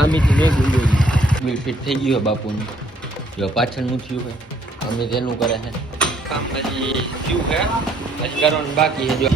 આમીથી મેં બોલ્યો bill fit થઈ ગયું બાપુનું જો પાછળનું થયું છે અમે તેનું કરે છે કામ પછી થયું છે પછી કરવાનું બાકી છે જો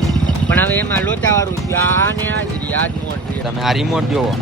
પણ હવે એમાં લોચાવાળું થયું આને આજ મોડ છે તમે આ રિમોટ જોવો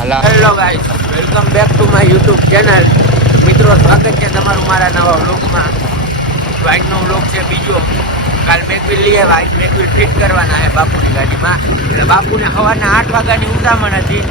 hello guys welcome back to my YouTube channel મિત્રો સ્વાગત છે તમારું મારા નવા વ્લોગમાં બાઇકનો વ્લોગ છે બીજો કાલ મેકવિલ લઈ આવ્યા મેકવિલ ફિટ કરવાના છે બાપુની ગાડીમાં એટલે બાપુને સવારના 8 વાગ્યાની ઉતામણ હતી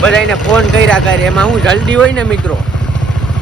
બધાને ફોન કર્યા કરે એમાં હું જલ્દી હોય ને મિત્રો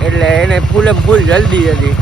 એટલે એને ફૂલે ફૂલ જલ્દી હતી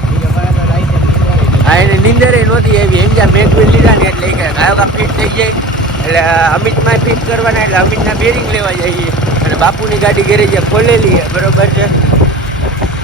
હા એને નીંદરે નહોતી એવી એમ જ્યાં મેકવિલ લીધા ને એટલે ગાયો ફિટ થઈ જાય એટલે અમિતમાં ફિટ કરવાના એટલે અમિતના બેરિંગ લેવા જઈએ અને બાપુની ગાડી ગેરેજે ખોલેલી છે બરોબર છે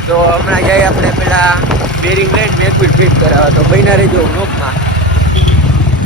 તો હમણાં જઈએ આપણે પેલા બેરિંગ લઈને મેકવિલ ફિટ કરાવવા તો બન્યા રહેજો નોકમાં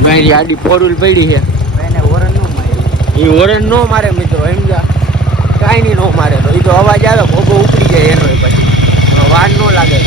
મારી ગાડી 4 વ્હીલ પડી છે એને ઓરન નો મારે એ ઓરન નો મારે મિત્રો એમ જા કાંઈ નહીં નો મારે તો એ તો અવાજ આવે ભોગો ઉપડી જાય એનો પછી વાર ન લાગે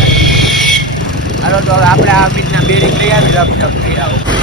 હાલો તો હવે આપણે આ અમિતના બેરિંગ લઈ આવી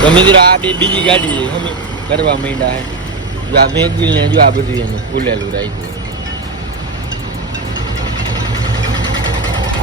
તો મિત્રો આ બીજી ગાડી કરવા માંડ્યા હે જો આ મેકવિલ ને જો આ બધું એનું ખુલેલું રાખ્યું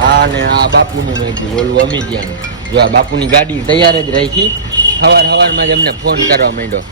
આ ને આ બાપુનું મેકવિલ ઓલું અમિતિયાનું જો આ બાપુની ગાડી તૈયાર જ રાખી સવારમાં જ અમને ફોન કરવા માંડ્યો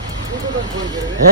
હે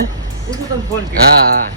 હા હા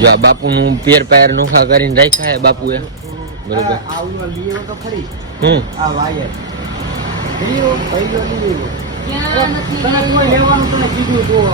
જો આ બાપુનું પેર પાયર નોખા કરીને રાખ્યા હે બાપુએ બરોબર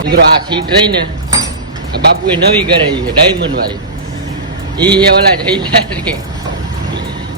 મિત્રો આ સીટ રહી ને બાપુએ નવી કરાવી છે ડાયમંડ વાળી ઈ એ ઓલા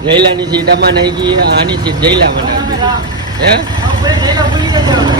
જયલાની સીટ આમાં નાખી આની સીટ જયલા મને હે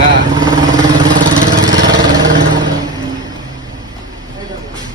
હા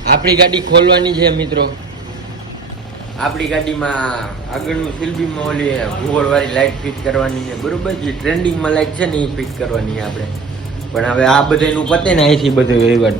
આપણી ગાડી ખોલવાની છે મિત્રો આપણી ગાડીમાં આગળનું સિલ્બીમાં ઓલી ભૂગોળવાળી લાઇટ ફિટ કરવાની છે બરોબર જે ટ્રેન્ડિંગમાં લાઇટ છે ને એ ફિટ કરવાની છે આપણે પણ હવે આ બધાનું પતે ને અહીંથી બધું વહીવટ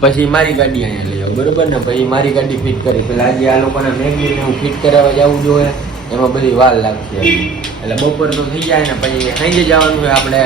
પછી મારી ગાડી અહીંયા લઈ આવું બરોબર ને પછી મારી ગાડી ફિટ કરી પેલા આજે આ લોકોના મેકવિલને હું ફિટ કરાવવા જવું જોઈએ એમાં બધી વાર લાગશે એટલે બપોર તો થઈ જાય ને પછી સાંજે જવાનું હોય આપણે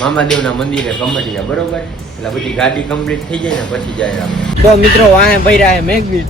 મામાદેવના મંદિરે કમરિયા બરોબર એટલે બધી ગાડી કમ્પ્લીટ થઈ જાય ને પછી જાય આપણે તો મિત્રો વાહે ભર્યા છે મેકવિલ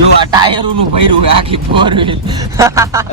જો આ ટાયરોનું ભર્યું છે આખી 4 વ્હીલ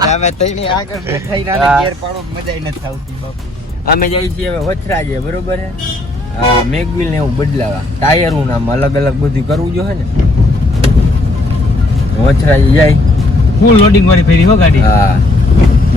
અમે તઈને આગળ બેઠાઈ ના ગેર પાડો મજા નથી આવતી બાપુ અમે જઈએ છીએ હવે વથરાજે બરોબર છે હા મેકવિલ ને એવું બદલાવા ટાયરું નામ અલગ અલગ બધું કરવું જોઈએ ને વથરાજે જાય ફૂલ લોડિંગ વાળી ફેરી હો ગાડી હા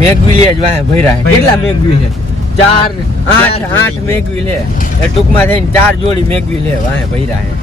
મેકવિલ જ વાહે ભર્યા છે કેટલા મેકવિલ છે 4 8 મેકવિલ છે એ ટૂંકમાં થઈને 4 જોડી મેકવિલ છે વાહે ભર્યા છે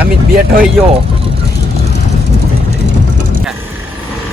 આમિત બેઠો ગયો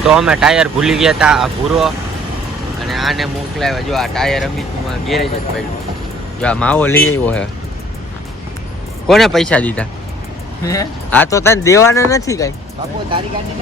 તો અમે ટાયર ભૂલી ગયા હતા આ ભૂરો અને આને મોકલાવ્યા જો આ ટાયર અમિતમાં ગેરેજ જ પડ્યું જો આ માવો લઈ આવ્યો હે કોને પૈસા દીધા હા તો તને દેવાના નથી કઈ બાપુ તારી ગાડી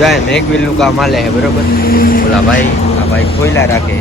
જાય મેકવિલ નું કામ હાલે છે બરોબર બોલા ભાઈ આ ભાઈ ખોયલા રાખે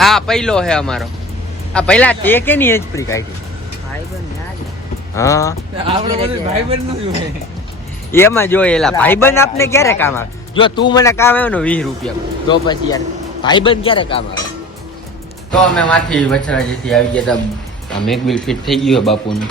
હા પહેલો હે અમારો આ પહેલા તે કે ની એજપ્રી કાઢી હા એમાં જો એલા ભાઈબંધ આપને ક્યારે કામ આવે જો તું મને કામ આવ્યો ને 20 રૂપિયા તો પછી યાર ભાઈબંધ ક્યારે કામ આવે તો અમે માંથી વછરાજીથી આવી ગયા હતા આ મેકવિલ ફિટ થઈ ગયું બાપુનું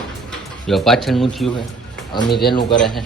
જો પાછળનું થયું છે અમે તેનું કરે છે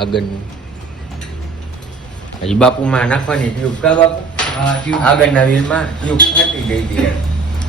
આગળનું હજી બાપુમાં નાખવાની ટ્યુબ કા બાપુ આગળના વ્હીલમાં ટ્યુબ ફાટી ગઈ હતી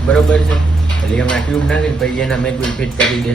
બરોબર છે એટલે એમાં ટ્યુબ નાખીને પછી એના મેકવિલ ફિટ કરી દે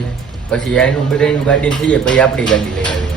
પછી એનું બધાનું ગાડી થઈ જાય પછી આપણી ગાડી લઈ આવી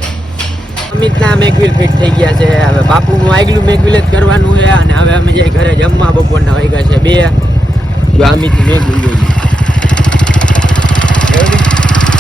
અમિતના મેકવિલ ફિટ થઈ ગયા છે હવે બાપુનું આગલું મેકવિલ જ કરવાનું છે અને હવે અમે જે ઘરે જમવા બપોરના વાગ્યા છે 2 જો અમિત મેકવિલ જોઈ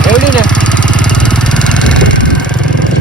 એવડી ને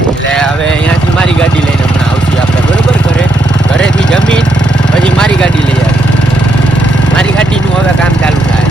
એટલે હવે અહીંયાથી મારી ગાડી લઈને હમણાં આવશે આપણે બરોબર ઘરેથી જમીન પછી મારી ગાડી લઈ આવી મારી ગાડીનું હવે કામ ચાલુ થાય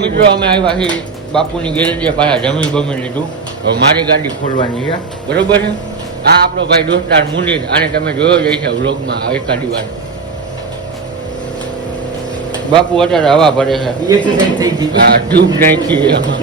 મિત્રો અમે આવ્યા છીએ બાપુની ગેરેજે પાછા જમીન બમી લીધું હવે મારી ગાડી ખોલવાની છે બરોબર છે આ આપણો ભાઈ દોસ્તાર મુનીર આને તમે જોયો જ છે વ્લોગમાં એકાદી વાર બાપુ અત્યારે હવા ભરે છે હા ટ્યુબ નાખી એમાં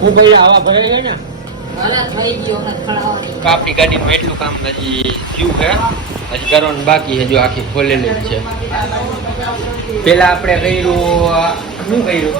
હું ભાઈ હવા ભરે છે ને આપણી ગાડીનું એટલું કામ હજી થયું છે, હજી કરવાનું બાકી છે. જો આખી ખોલેલી જ છે. પેલા આપણે કર્યું શું કર્યું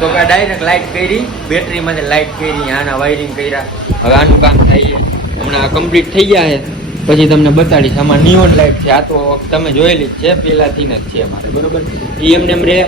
તો કે ડાયરેક્ટ લાઇટ કરી, બેટરીમાંથી લાઇટ કરી, આના વાયરિંગ કર્યા. હવે આનું કામ થાય છે, હમણાં કમ્પ્લીટ થઈ ગયા છે. પછી તમને બતાડીશ. આમાં નિયોન લાઇટ છે. આ તો તમે જોયેલી જ છે, પહેલાંથી જ છે અમારે, બરોબર. એ એમને એમ રહે.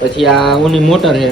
પછી આ ઓની મોટર છે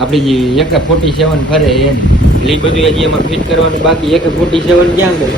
આપણી, જે AK-47 ફરે એની, એટલે એ બધું હજી એમાં ફિટ કરવાનું બાકી. AK-47 ક્યાં ગયું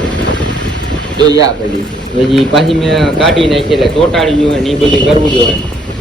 જોઈએ પેલી હજી પાછી મેં કાઢી નાખી, એટલે ચોટાડી જોઈએ ને એ બધું કરવું જોઈએ.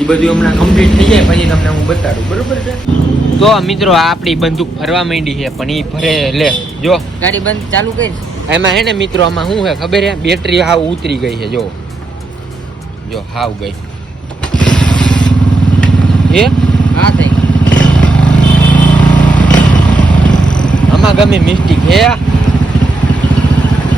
એ બધું હમણાં કમ્પ્લીટ થઈ જાય પછી તમને હું બતાડું, બરોબર છે. તો મિત્રો આ આપણી બંદૂક ફરવા માંડી છે, પણ એ ફરે લે જો ગાડી બંધ ચાલુ કરી. એમાં હે ને મિત્રો, આમાં શું છે ખબર છે, બેટરી હાવ ઉતરી ગઈ છે. જો હાવ ગઈ એ હા થઈ. આમાં ગમે મિસ્ટેક હે.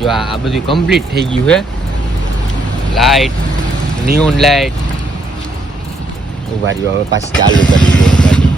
જો આ બધું કમ્પ્લીટ થઈ ગયું છે. લાઇટ, નિયોન લાઇટ ઉભા રહ્યો. હવે પાછી ચાલુ કરી દો ગાડી.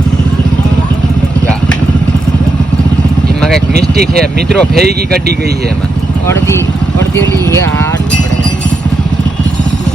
એમાં કઈક મિસ્ટેક છે મિત્રો, ફેવિકી કડી ગઈ છે એમાં. અડધી ઓલી હે હાથ પડે.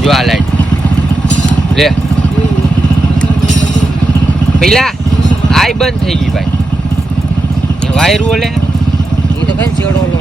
જો આ લાઈટ લે પેલા આઈ બંધ થઈ ગઈ ભાઈ. એ વાયર ઓલે એ તો કઈ છેડો લો.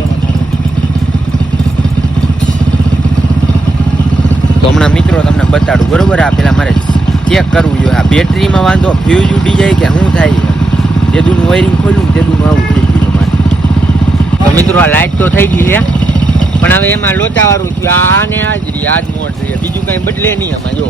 તો હમણાં મિત્રો તમને બતાડું, બરોબર. આ પેલા મારે ચેક કરવું જોઈએ આ બેટરીમાં વાંધો, ફ્યુઝ ઉડી જાય કે શું થાય. જેદુનું વાયરિંગ ખોલ્યું જેદુનું આવું થઈ ગયું મારે. તો મિત્રો આ લાઇટ તો થઈ ગઈ છે, પણ હવે એમાં લોચાવાળું થયું. આને હાજરી આજ મોડ છે, બીજું કઈ બદલે નહીં આમાં. જો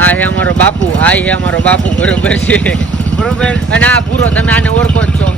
આ હે અમારો બાપુ, આ હે અમારો બાપુ, બરોબર છે, બરોબર. અને આ પૂરો તમે આને ઓળખો જ છો.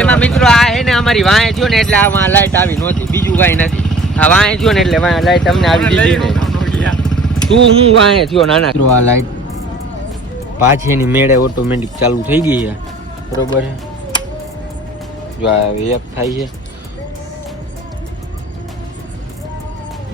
એમાં મિત્રો આ હે ને અમારી વાંહે થયો ને એટલે આમાં લાઈટ આવી નહોતી, બીજું કઈ નથી. આ વાંહે થયો ને એટલે લાઈટ અમને આવી દીધી ને. તું હું વાંહે થયો નાના. આ લાઈટ પાછી એની મેળે ઓટોમેટિક ચાલુ થઈ ગઈ છે, બરોબર છે. જો આ એક થાય છે,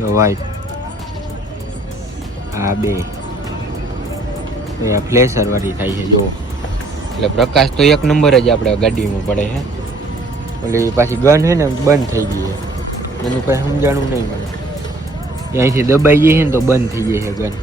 જો વ્હાઈટ, આ બે ફ્લેશર વાળી થાય છે. જો એટલે પ્રકાશ તો એક નંબર જ આપણે ગાડીમાં પડે છે. એટલે પાછી ગન છે ને બંધ થઈ ગઈ છે, એનું કઈ સમજાણું નહીં મને. અહીંથી દબાઈ જઈએ ને તો બંધ થઈ જાય છે ગન.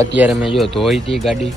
અત્યારે મેં જો ધોઈ હતી ગાડી,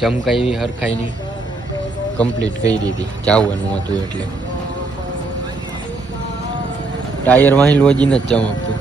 ચમકાવી હરખાઈ નહીં, કમ્પ્લીટ કરી હતી. ચાવવાનું હતું એટલે ટાયર વાહિલું હજી નથી ચમકતું,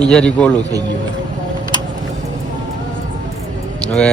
એ જરી ઓલું થઈ ગયું છે. હવે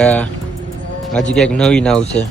હજી કંઈક નવીન આવશે,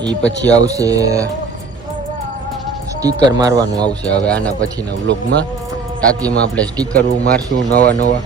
એ પછી આવશે સ્ટીકર મારવાનું આવશે. હવે આના પછીના વ્લોગમાં ટાંકીમાં આપણે સ્ટીકર મારશું નવા.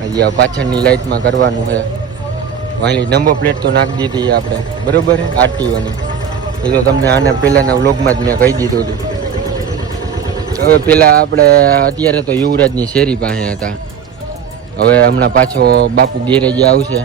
હજી આ પાછળની લાઇટમાં કરવાનું છે. વાયલી નંબર પ્લેટ તો નાખી દીધી આપણે, બરોબર છે, આરટીઓની. એ તો તમને આના પહેલાંના વ્લોગમાં જ મેં કહી દીધું હતું. હવે પેલા આપણે અત્યારે તો યુવરાજની શેરી પાસે હતા. હવે હમણાં પાછો બાપુ ગેરેજે આવશે,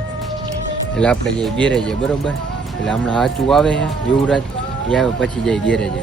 એટલે આપણે જઈએ ગેરેજે, બરોબર. એટલે હમણાં આચું આવે છે યુવરાજ, એ આવે પછી જાય ગેરેજે.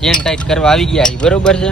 ચેન ટાઈટ કરવા આવી ગયા છે, બરોબર છે,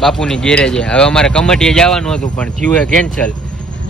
બાપુની ગેરેજે. હવે અમારે કમટીએ જવાનું હતું પણ થયું છે કેન્સલ,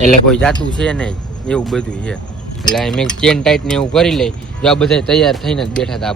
એટલે કોઈ જાતું છે નહીં, એવું બધું છે. એટલે મેં ચેન ટાઈટ ને એવું કરી લઈ. જો આ બધા તૈયાર થઈને જ બેઠા હતા.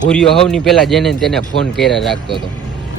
ભૂરિયો હવની પહેલાં જેને તેને ફોન કર્યા રાખતો હતો,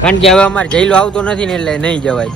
કારણ કે હવે અમારે જઈલો આવતો નથી ને એટલે નહીં જવાય,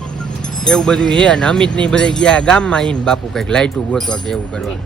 એવું બધું છે. અને અમિત ની બધા ગયા ગામમાં આવીને બાપુ કંઈક લાઇટું ગોતવા કે એવું કરવા.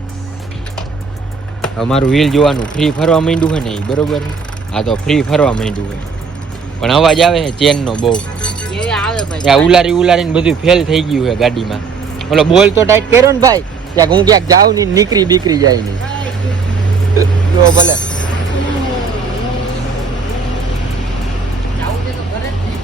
અમારું વ્હીલ જોવાનું ફ્રી ફરવા માંડ્યું છે ને એ, બરોબર. હા તો ફ્રી ફરવા માંડ્યું છે, પણ અવાજ આવે છે ચેનનો બહુ. ઉલારીને બધું ફેલ થઈ ગયું છે ગાડીમાં. ઓલો બોલ તો ટાઈટ કર્યો ને ભાઈ, ક્યાંક હું ક્યાંક જાઉં ને નીકળી જાય નહીં. જો ભલે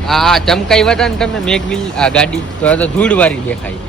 આ ચમકાઈ હતા ને તમે મેઘવીલ આ ગાડી, તો આ તો ધૂળ વાળી દેખાય.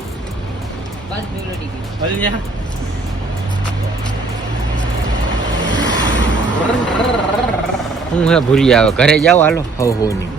હું હે ભૂરી આવે ઘરે જાવ, હાલો. હો ની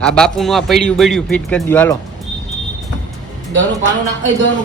આ બાપુનું આ પડ્યું ફિટ કરી દો, હાલો.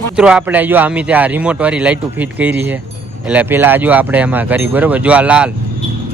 મિત્રો આપણે જો આમી ત્યાં રિમોટ વાળી લાઈટું ફિટ કરી છે. એટલે પેલા જો આપણે એમાં કરી, બરોબર. જો આ લાલ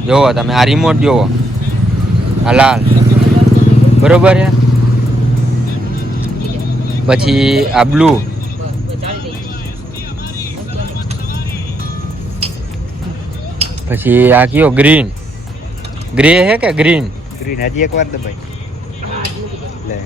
જોવો તમે, આ રિમોટ જોવો, આ લાલ, બરોબર છે. પછી આ બ્લુ, પછી આ કયો ગ્રીન, ગ્રે હે કે ગ્રીન? ગ્રીન હજી એકવાર દબાઈ લે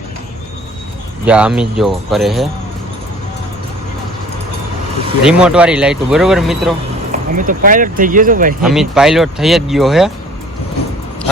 જા અમિત જો કરે હે રિમોટ વાળી લાઈટ, બરોબર મિત્રો? અમે તો પાયલટ થઈ ગયો છો ભાઈ. અમિત પાયલોટ થઈ જ ગયો હે.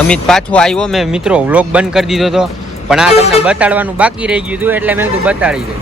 અમિત પાછો આવ્યો, મેં મિત્રો વ્લોગ બંધ કરી દીધો હતો, પણ આ તમને બતાડવાનું બાકી રહી ગયું હતું એટલે મેં કીધું બતાડી દે.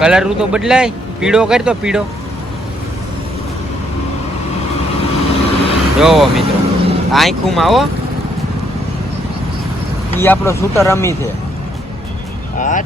કલર તો બદલાય, પીળો કરી તો પીળો. જોવો મિત્રો આંખુમાં હો, ઈ આપણો શૂટર અમિત છે. આ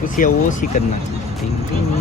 પછી ઓછી કરી નાખી.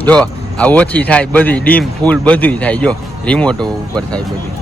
જો આ ઓછી થાય બધી, ડીમ ફૂલ બધું થાય. જો રિમોટ ઉપર થાય બધું.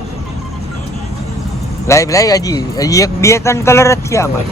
લાઈવ હજી એક બે ત્રણ કલર જ થયા અમારે.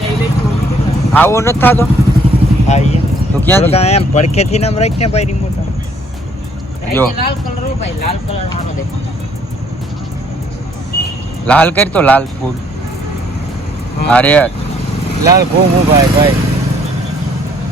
આવો નથી થતો હા તો ક્યાંથી? એમ પડખેથી નામ રાખને ભાઈ રિમોટ. જો લાલ કલર હો ભાઈ, લાલ કલર હારો દેખો. લાલ કરી તો લાલ ફૂલ. હા રેડ લાલ ઘોમ ભાઈ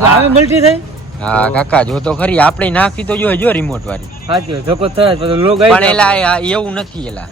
હા. મલ્ટી થઈ. હા કાકા જો તો ખરી, આપણે નાખી તો જો રિમોટ વાળી. સાચું ધોકો થાય પછી લોગ પણ એલા એવું નથી, એલા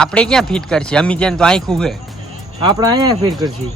આપણે ક્યાં ફિટ કરશે? અમી ત્યાં તો આંખું છે. આપણે અહીંયા ફિટ કરશી.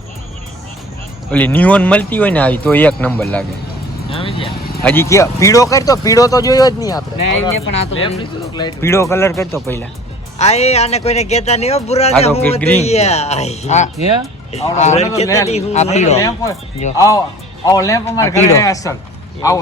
ઓલી નિયોન મળતી હોય ને આવી તો એક નંબર લાગે. હજી કે પીળો કરી તો, પીળો તો જોયો જ નહીં આપણે. નહીં પણ આ તો પીળો કલર કરતો પહેલા. આને કોઈને કહેતા નહીં હો બુરા આ તો કે green.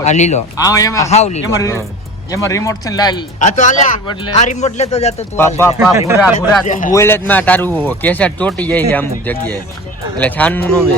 આ લીલો હાવ લીલો. એમાં રિમોટ છે ને લાલ. આ તો આલ્યા આ રિમોટ લેતો જતો તું. પાપા પૂરા તું બોલ જ માં, તારું કેસેટ ચોટી જાય છે અમુક જગ્યાએ, એટલે છાનનું નો બે.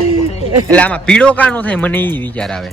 એટલે આમાં પીળો કાનો થાય મને એ વિચાર આવે.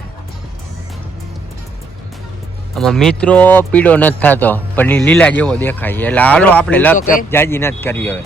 આમાં મિત્રો પીળો નથી થતો પણ ઈ લીલા જેવો દેખાય. એટલે હાલો આપણે લપ જાજી નથી કરવી હવે.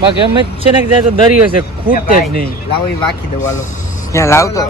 બાકી અમે છે ને જાય તો દરિયો છે, ખૂટતે જ નહીં. લાવો એ વાખી દો હાલો. ત્યાં લાવતો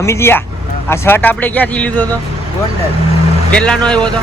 અમિતિયા આ શર્ટ આપણે ક્યાંથી લીધો હતો? ગોંડલ. કેટલાનો આવ્યો હતો?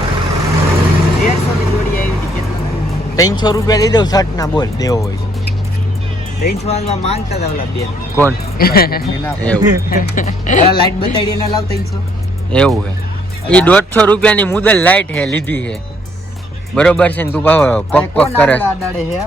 150 ની જોડી આવી હતી. 300 રૂપિયા લઈ દઉં શર્ટ ના, બોલ દેવો હોય તો. 300 માં માંગતા હતા ઓલા બે. કોણ? એવું લાઈટ બતાડી એને લાવ 300. એવું હે? એ 150 રૂપિયાની મુદલ લાઈટ હે લીધી હે, બરોબર છે ને? તું કહો પક પક કરે. આડાડે હે.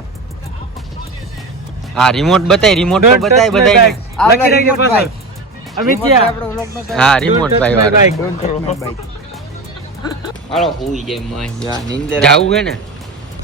હા રિમોટ બતાય, રિમોટ તો બતાય બધાય. લખી રાખજો પાછળ. અમિતિયા હા રિમોટ ભાઈ વાળો. હાલો હુઈ જાય માં. જાવું હે ને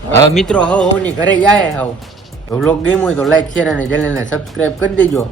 હવે મિત્રો. ની ઘરે જાય હવે. વ્લોગ ગમ્યો હોય તો લાઈક શેર અને ચેનલને સબસ્ક્રાઇબ કરી દેજો,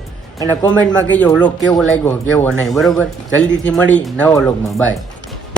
અને કોમેન્ટમાં કહેજો વ્લોગ કેવો લાગ્યો કેવો નહીં, બરોબર? જલ્દીથી મળી નવો વ્લોગમાં. બાય.